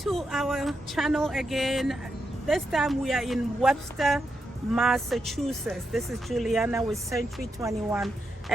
to our channel again. This time we are in Webster, Massachusetts. This is Juliana with Century 21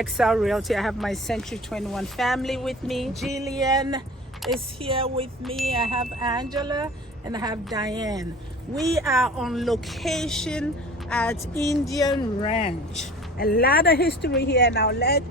XL Realty. I have my Century 21 family with me. Jillian is here with me. I have Angela and I have Diane. We are on location at Indian Ranch. A lot of history here. Now let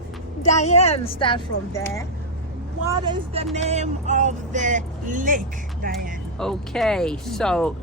Diane start from there. What is the name of the lake, Diane? Okay, so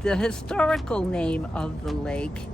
the historical name of the lake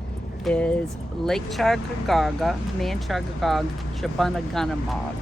is Lake Chagagaga, Manchagagog, Shabanagunamog.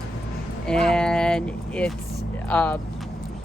And it's, of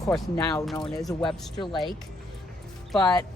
course, now known as Webster Lake. But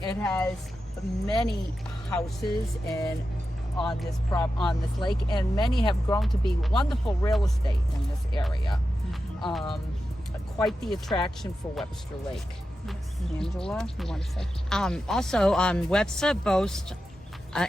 it has many houses and on this lake, and many have grown to be wonderful real estate in this area. Quite the attraction for Webster Lake. Yes. Angela, you want to say? Also, Webster boasts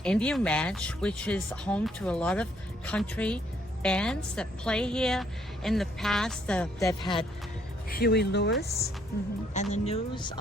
Indian Ranch, which is home to a lot of country bands that play here. In the past, they've had Huey Lewis and the News,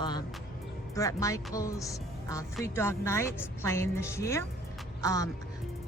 Brett Michaels, Three Dog Nights playing this year.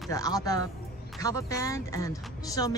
The other cover band, and too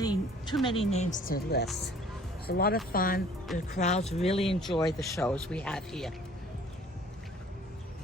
many names to list. It's a lot of fun. The crowds really enjoy the shows we have here.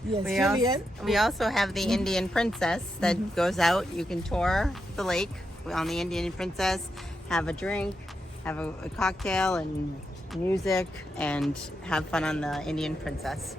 Yes, we also have the Indian Princess that goes out. You can tour the lake on the Indian Princess, have a drink, have a cocktail and music, and have fun on the Indian Princess.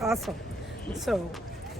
Awesome. So,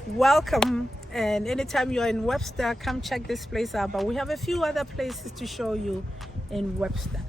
welcome. And anytime you're in Webster, come check this place out. But we have a few other places to show you in Webster.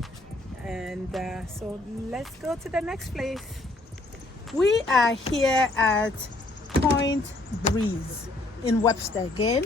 And so let's go to the next place. We are here at Point Breeze in Webster again.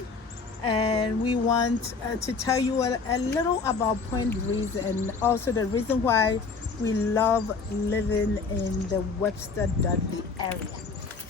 And we want to tell you a little about Point Breeze and also the reason why we love living in the Webster Dudley area.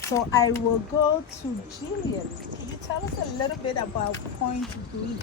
So I will go to Jillian. Can you tell us a little bit about Point Breeze?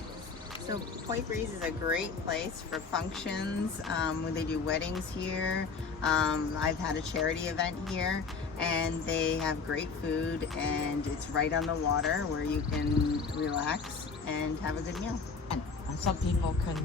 So Point Breeze is a great place for functions when they do weddings here. I've had a charity event here, and they have great food, and it's right on the water where you can relax and have a good meal. And some people can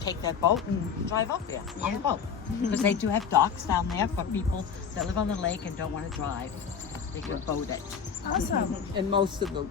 take their boat and drive up there on the boat. Because they do have docks down there for people that live on the lake and don't want to drive. They can boat it. Awesome. And most of the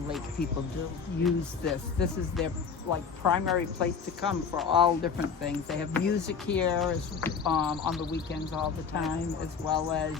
lake people do use this. This is their primary place to come for all different things. They have music here on the weekends all the time, as well as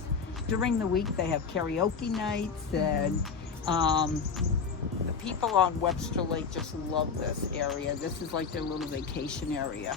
during the week they have karaoke nights, and the people on Webster Lake just love this area. This is like their little vacation area.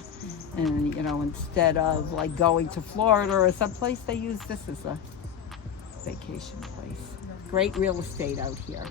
And instead of going to Florida or someplace, they use this as a vacation place. Great real estate out here.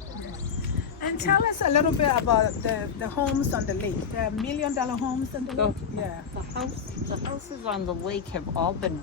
And tell us a little bit about the homes on the lake. There are $1 million homes on the lake. Yeah. The houses on the lake have all been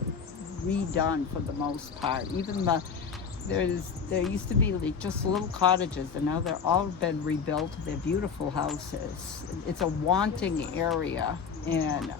redone for the most part. Even there used to be just little cottages, and now they're all been rebuilt. They're beautiful houses. It's a wanting area, and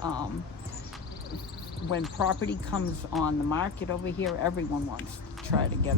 when property comes on the market over here, everyone wants to try to get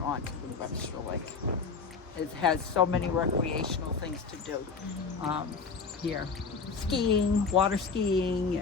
onto the Webster Lake. It has so many recreational things to do here. Skiing, water skiing,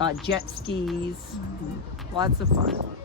and jet skis. Lots of fun.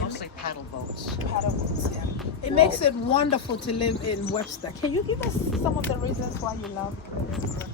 Mostly paddle boats. Paddle boats, yeah. It makes it wonderful to live in Webster. Can you give us some of the reasons why you love living in Webster?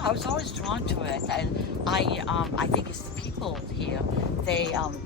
I was always drawn to it, and I think it's the people here.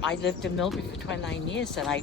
I lived in Millbury for 29 years, and I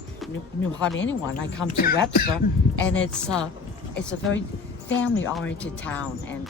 knew hardly anyone. I come to Webster, and it's a very family-oriented town, and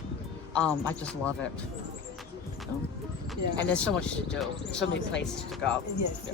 I just love it. Yeah. And there's so much to do, so many places to go. Yes.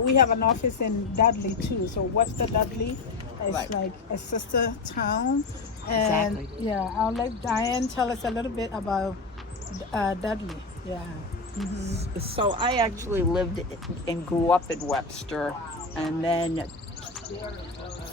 We have an office in Dudley too. So Webster Dudley is like a sister town. And Exactly. yeah, I'll let Diane tell us a little bit about Dudley. Yeah. So I actually lived and grew up in Webster, and then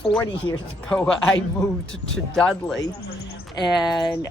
40 years ago I moved to Dudley, and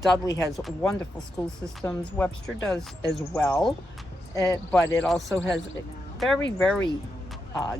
Dudley has wonderful school systems. Webster does as well, but it also has very, very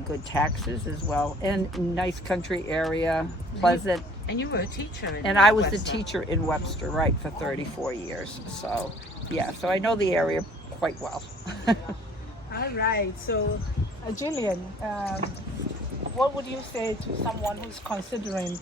good taxes as well, and nice country area, pleasant. And you were a teacher in And I was a Webster. teacher in Webster, right, for 34 years. So, yeah, so I know the area quite well. All right. So, Jillian, what would you say to someone who's considering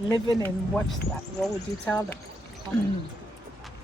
living in Webster? What would you tell them?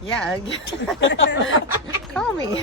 Yeah, call me.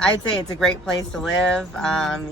I'd say it's a great place to live.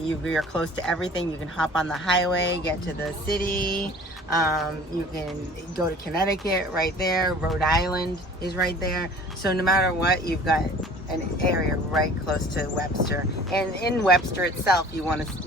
You're close to everything. You can hop on the highway, get to the city. You can go to Connecticut right there. Rhode Island is right there. So no matter what, you've got an area right close to Webster. And in Webster itself, you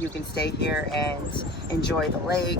can stay here and enjoy the lake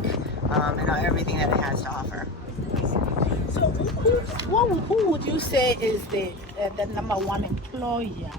and everything that it has to offer. So, who would you say is the number one employer in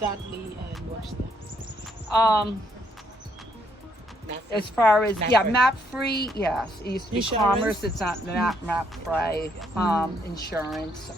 Dudley and Webster? As far as Map free. map free, yes. It used to be Insurance? commerce. It's not map free. Insurance.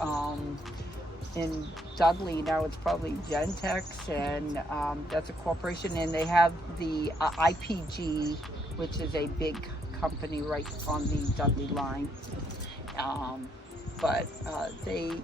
In Dudley now it's probably Gentex, and that's a corporation, and they have the IPG, which is a big company right on the Dudley line. But a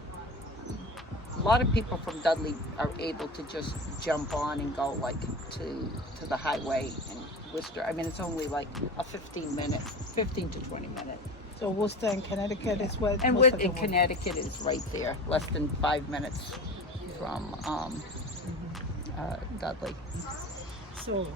lot of people from Dudley are able to just jump on and go like to the highway in Worcester. I mean, it's only like a 15 to 20 minute. So Worcester and Connecticut is where. And most of in the Connecticut is right there, less than 5 minutes from Dudley. So,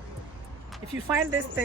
if you find this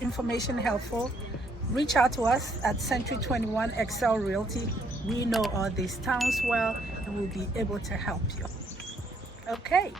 information helpful, reach out to us at Century 21 Excel Realty. We know all these towns well, and we'll be able to help you. Okay,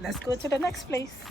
let's go to the next place.